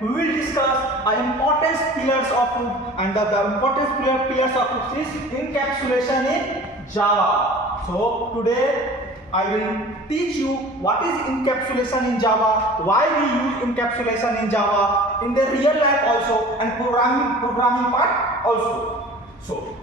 we will discuss important pillars of proof, and the important pillars of proof is encapsulation in Java. So today I will teach you what is encapsulation in Java, why we use encapsulation in Java in the real life also, and programming part also. So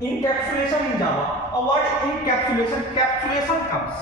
encapsulation in Java. A word encapsulation, capsulation comes.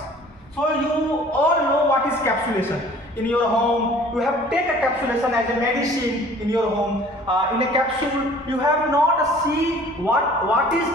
So you all know what is capsulation. In your home, you have take a capsulation as a medicine in your home. In a capsule, you have not see what is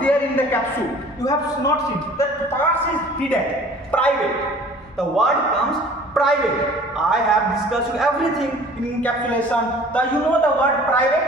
there in the capsule. You have not seen. The parts is hidden, private. The word comes private. I have discussed everything in encapsulation. You know the word private?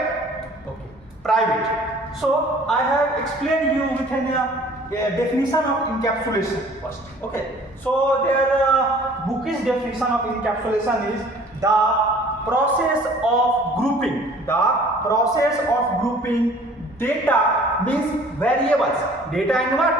Okay, private. So I have explained you with a definition of encapsulation first. Okay. So their bookish definition of encapsulation is the process of grouping. The process of grouping data means variables. Data in what?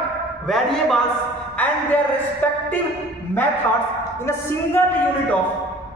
Variables and their respective methods in a single unit of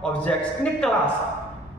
objects in a class.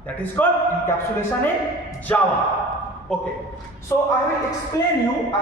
That is called encapsulation in Java. Okay. So I have explained you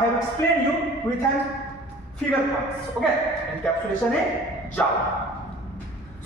with an figure parts. Okay. Encapsulation in Java.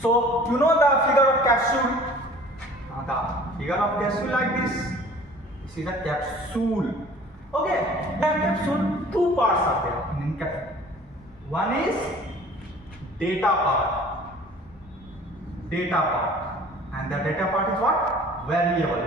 So you know the figure of capsule. The figure of capsule like this. This is a capsule. Okay. In capsule, two parts are there in capsule. One is data part. And the data part is what? Variable.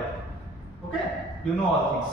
Okay. You know all things.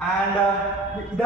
And the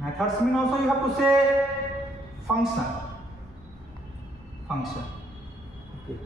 methods mean also you have to say function. Okay.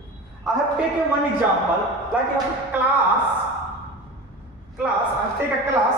I have taken one example, like you have a class. I have taken a class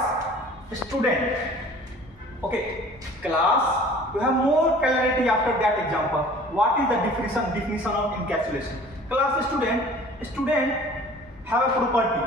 student. Okay, class. You have more clarity after that example. What is the definition of encapsulation? Class student have a property.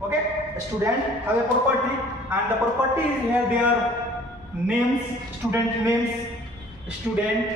Okay, a student have a property, and the property is here their names, student names, student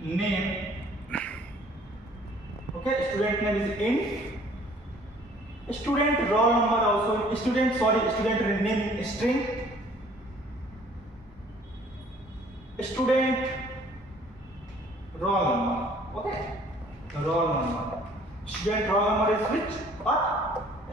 name. Okay, student name is int. Student roll number also. Student name is string. Student roll number. Okay, roll number. Student roll number is which? What?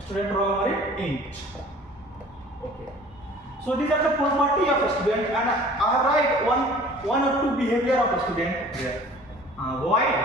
Student roll number is int. Okay. So these are the property of a student, and I have write one or two behavior of a student here. Void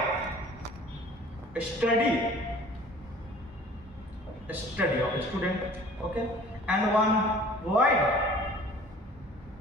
study of a student. Okay. And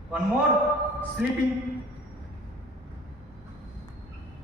one more sleeping.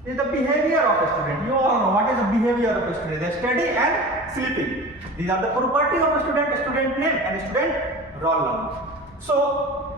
Is the behavior of a student. You all know what is the behavior of a student. They study and sleeping. These are the property of a student name and student roll number. So,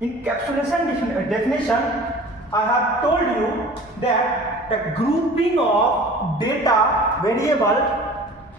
in encapsulation definition, I have told you that the grouping of data variable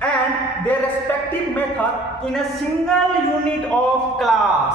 and their respective method in a single unit of class.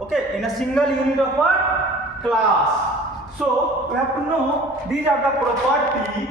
Okay, in a single unit of what? Class. So we have to know these are the property.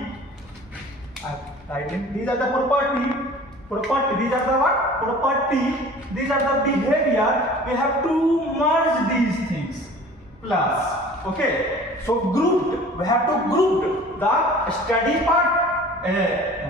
These are the property. These are the what? Property. These are the behavior. We have to merge these things. Plus. Okay. So grouped. We have to group the study part,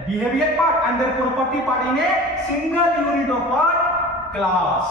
behavior part, and the property part in a single unit of what? Class.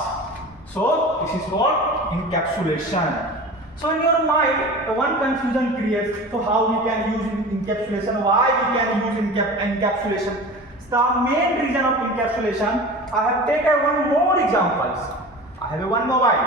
So this is called encapsulation. So in your mind, one confusion creates. So how we can use encapsulation? Why we can use encapsulation? The main reason of encapsulation, I have taken one more examples. I have one mobile,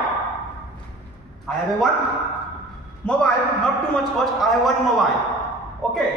not too much cost. I have one mobile. Okay,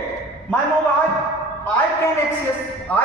my mobile, I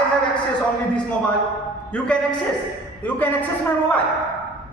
have access only this mobile. You can access my mobile.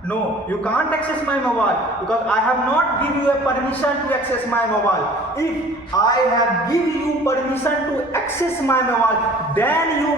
No, you can't access my mobile because I have not given you a permission to access my mobile. If I have given you permission to access my mobile, then you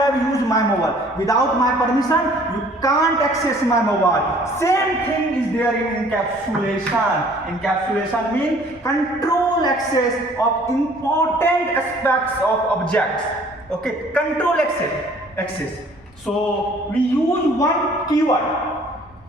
have used my mobile. Without my permission, you can't access my mobile. Same thing is there in encapsulation. Encapsulation means control access of important aspects of objects. Okay, control access. So we use one keyword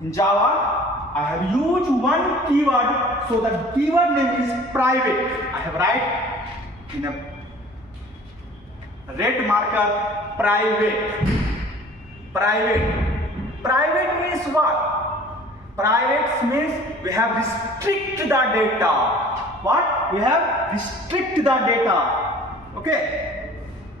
in Java. I have used one keyword, so the keyword name is private. I have write in a red marker private. Private means what? Private means we have restricted the data. What? We have restricted the data. Okay.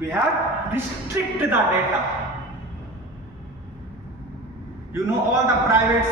We have restricted the data. You know all the private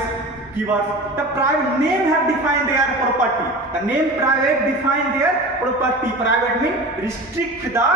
keywords. The private name have defined their property. The name private define their property. Private means restrict the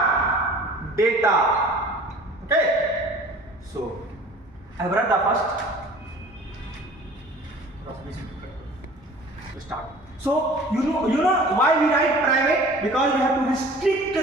data. Okay. So I have read the first. Start. So you know why we write private? Because we have to restrict the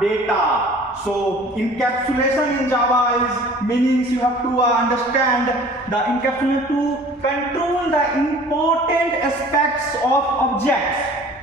data. So encapsulation in Java is meanings you have to understand the encapsulation to control the important aspects of objects.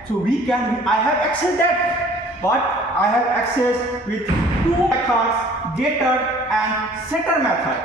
So I have access that, but I have access with two methods, getter and setter method.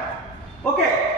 Okay.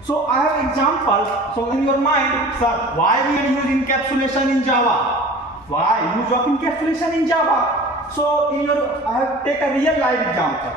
So I have examples. So in your mind, sir, why we use encapsulation in Java? Why use of encapsulation in Java? So I have take a real life example.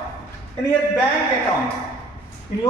In your bank account, you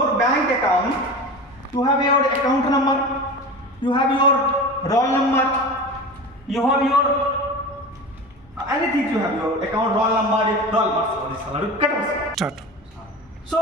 have your account number, you have your roll number, you have your anything. You have your account roll number. Start. So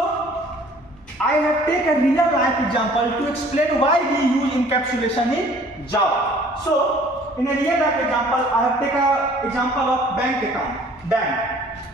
I have taken a real life example to explain why we use encapsulation in Java. So in a real life example, I have taken an example of bank account.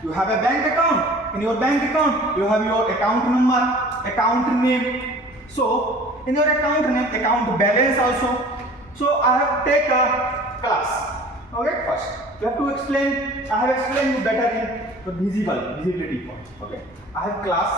You have a bank account. In your bank account, you have your account number, account name. So in your account name, account balance also. So I have taken a class. Okay, first you have to explain. I have explained you better in the visibility part. Okay, I have class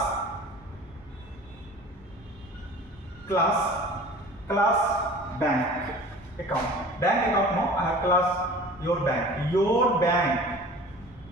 bank account. No, I have class your bank,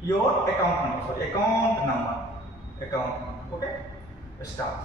your account number. Okay, start.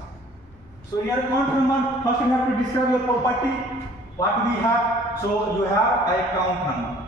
So in your account number, first you have to describe your property. What we have? So you have account number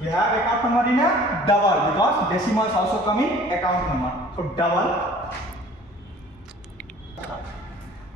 we have account number in a double because decimals also come in account number. So double.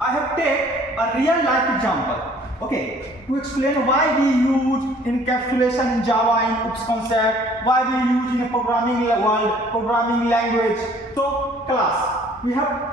I have taken a real life example, okay, to explain why we use encapsulation in Java in OOPS concept, why we use in a programming language. So class, I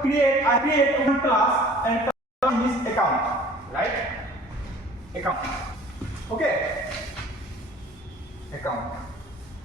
create one class and class is account, right? Account, okay. Account.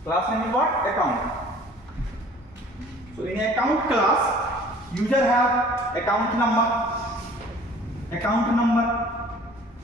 Class name is what? Account. So in account class, user have account number,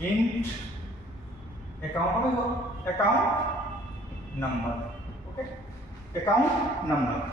int, account number, okay, account number.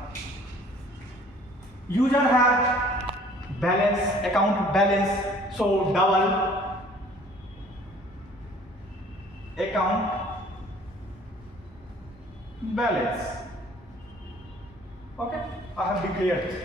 User have balance, account balance, so double, account balance. Okay, I have declared.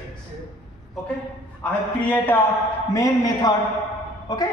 Okay, I have created a main method. Okay,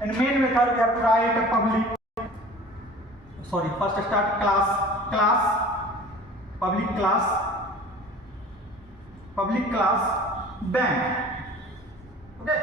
and main method we have to write a public. Sorry, first start public class bank. Okay,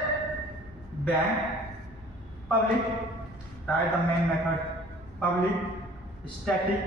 bank public. Write the main method public static.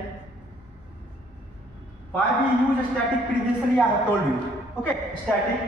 Why we use static previously I have told you. Okay, static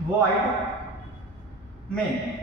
void main.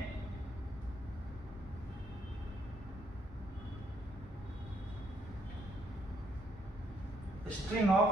String of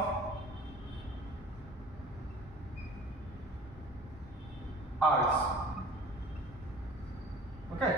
hours. Okay.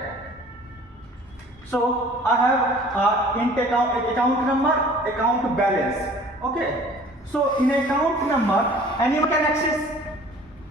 So I have account number, account balance. Okay. So in account number, anyone can access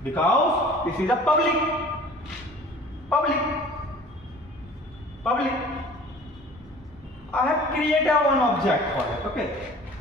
because this is a public. I have created one object for it. Okay.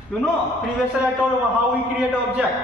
You know, previously I told you how we create object.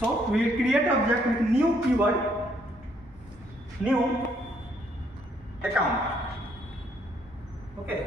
So we will create object with new keyword, new account. Okay.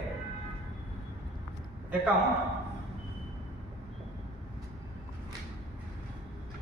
Account.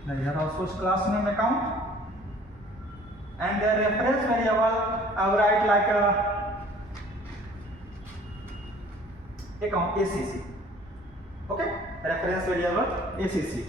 Now here also is class name account. And the reference variable I will write like account ACC. Okay, reference variable ACC.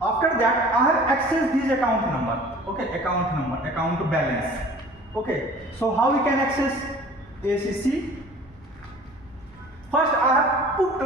After that, I have accessed this account number. Okay, account number, account balance. Okay, so how we can access ACC? First, I have put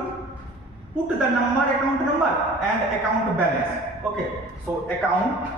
the number, account number, and account balance. Okay, so account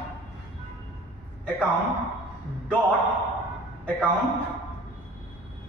dot account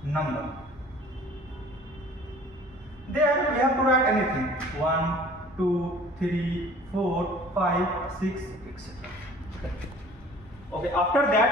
number. There we have to write anything 1, 2, 3, 4, 5, 6, etc. Okay, after that,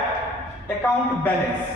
account balance.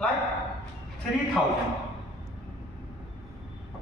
Like 3,000.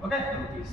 Okay, rupees.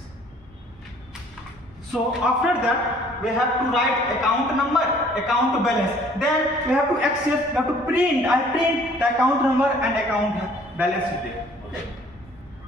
So after that, we have to write account number, account balance. Then we have to access, we have to print. I print the account number and account balance there. Okay.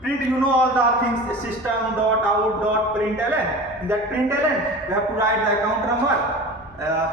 Print, you know all the things, system.out.println. In that println, we have to write the account number.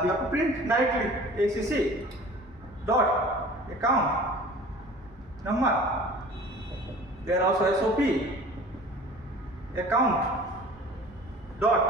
We have to print directly ACC dot account number. There also SOP account dot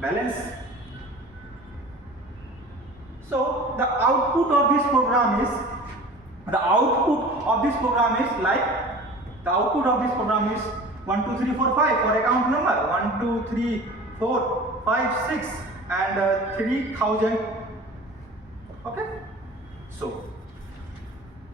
balance. So the output of this program is like the output of this program is 1, 2, 3, 4, 5 for account number 1, 2, 3, 4, 5, 6 and 3,000. Okay.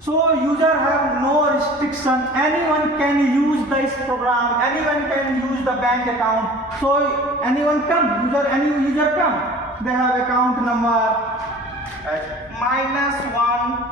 So user have no restriction. Anyone can use this program. Anyone can use the bank account. So anyone come, any user come. They have account number at -1,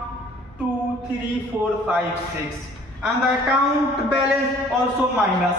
2, 3, 4, 5, 6, and the account balance also minus.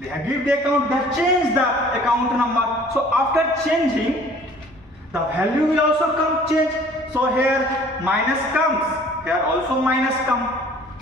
They have give the account. They have changed the account number. So after changing, the value will also come change. So here minus comes, here also minus comes.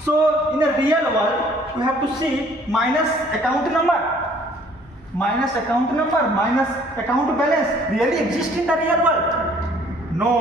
So in the real world, we have to see minus account number, minus account balance really exist in the real world? No.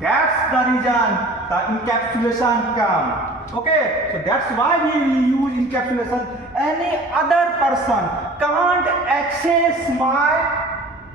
That's the reason the encapsulation come. Okay, so that's why we use encapsulation. Any other person can't access my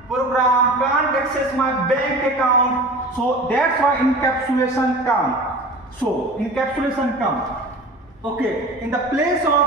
program, can't access my bank account. So that's why encapsulation come. Okay, in the place of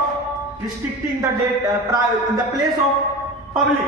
restricting the data, private, in the place of public,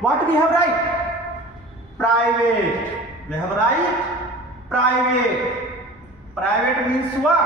what we have write? Private. We have write private. Private means what?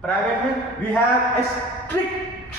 Private means we have restrict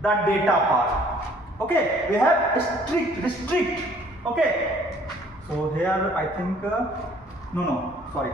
the data part. Okay, we have restrict. Okay, so here I think sorry,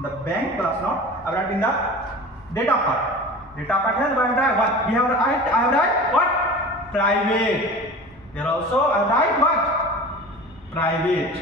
the bank plus not. I write in the data part. Data part here what? We have write. I have write what? Private. Here also I write what? Private.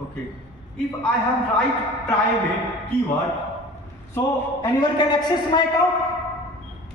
Okay. If I have write private keyword, so anyone can access my account?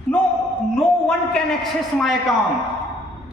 No one can access my account.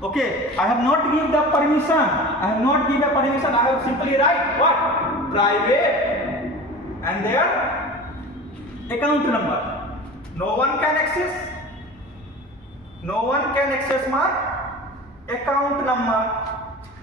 Okay, I have not give the permission. I have simply write what? Private and their account number. No one can access my account number.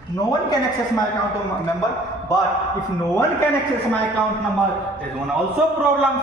No one can access my account number. But if no one can access my account number, there is one also problem.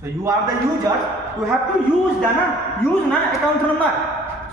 So you are the user. you have to use account number.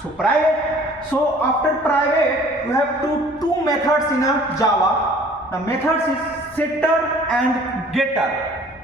So private. So after private, you have two methods in a Java. The methods is setter and getter.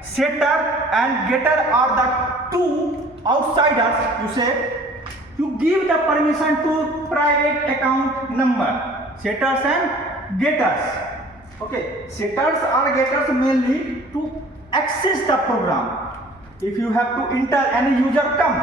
Setter and getter are the two outsiders. You say you give the permission to private account number. Setters and getters. Okay, setters or getters mainly to access the program. If you have to enter any user come,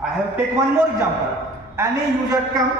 I have take one more example. Any user come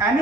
and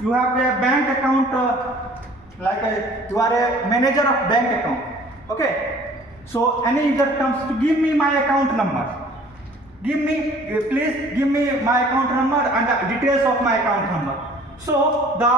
you have a bank account you are a manager of bank account. Okay, so any user comes to give me my account number. Please give me my account number and the details of my account number. So the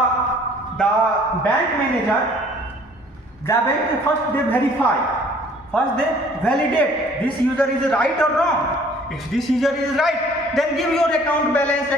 bank manager, first they verify. First they validate this user is right or wrong. If this user is right, then give your account balance,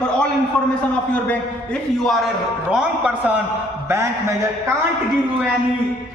or all information of your bank. If you are a wrong person, bank manager can't give you any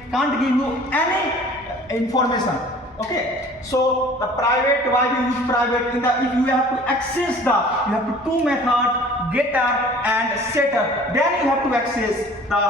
information. Okay. So the private, why we use private? If you have to access you have to two methods, getter and setter. Then you have to access the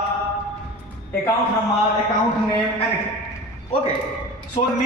account number, account name, anything. Okay, so the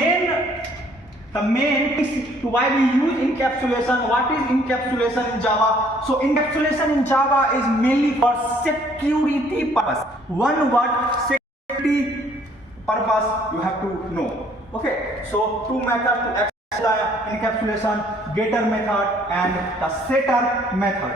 main is to why we use encapsulation. What is encapsulation in Java? So encapsulation in Java is mainly for security purpose. One word, security purpose, you have to know. Okay, so two methods to access the encapsulation, getter method and the setter method.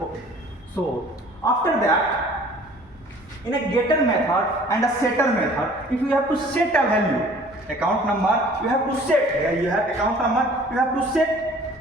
Okay, so after that, in a getter method and a setter method, if you have to set a value, account number, you have to set. Here you have account number, you have to set.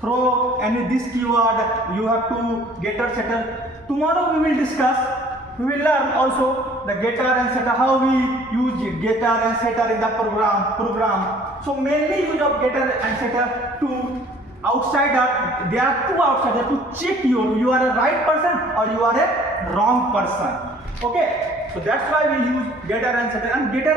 Throw any this keyword, you have to getter, setter. Tomorrow we will discuss. We will learn also the getter and setter, how we use getter and setter in the program. So mainly use of getter and setter to outsider. There are two outsiders to check you are a right person or you are a wrong person. Okay, so that's why we use getter and setter. And getter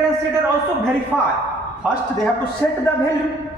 and setter also verify. First they have to set the value.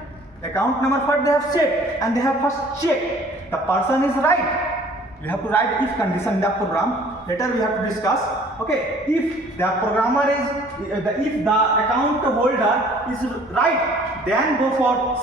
Account number first they have set and they have first checked the person is right. You have to write if condition in the program. Later we have to discuss. Okay, if the programmer if the account holder is right, then go for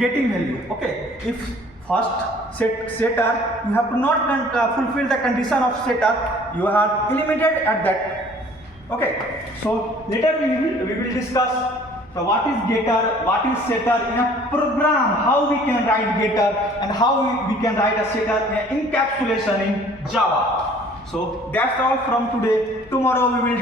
getting value. Okay, if first setter, you have to not fulfill the condition of setter, you are eliminated at that. Okay, so later we will discuss what is getter, what is setter in a program, how we can write getter and how we can write a setter in encapsulation in Java. So that's all from today. Tomorrow we will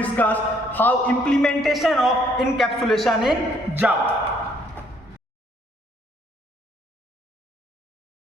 discuss how implementation of encapsulation in Java.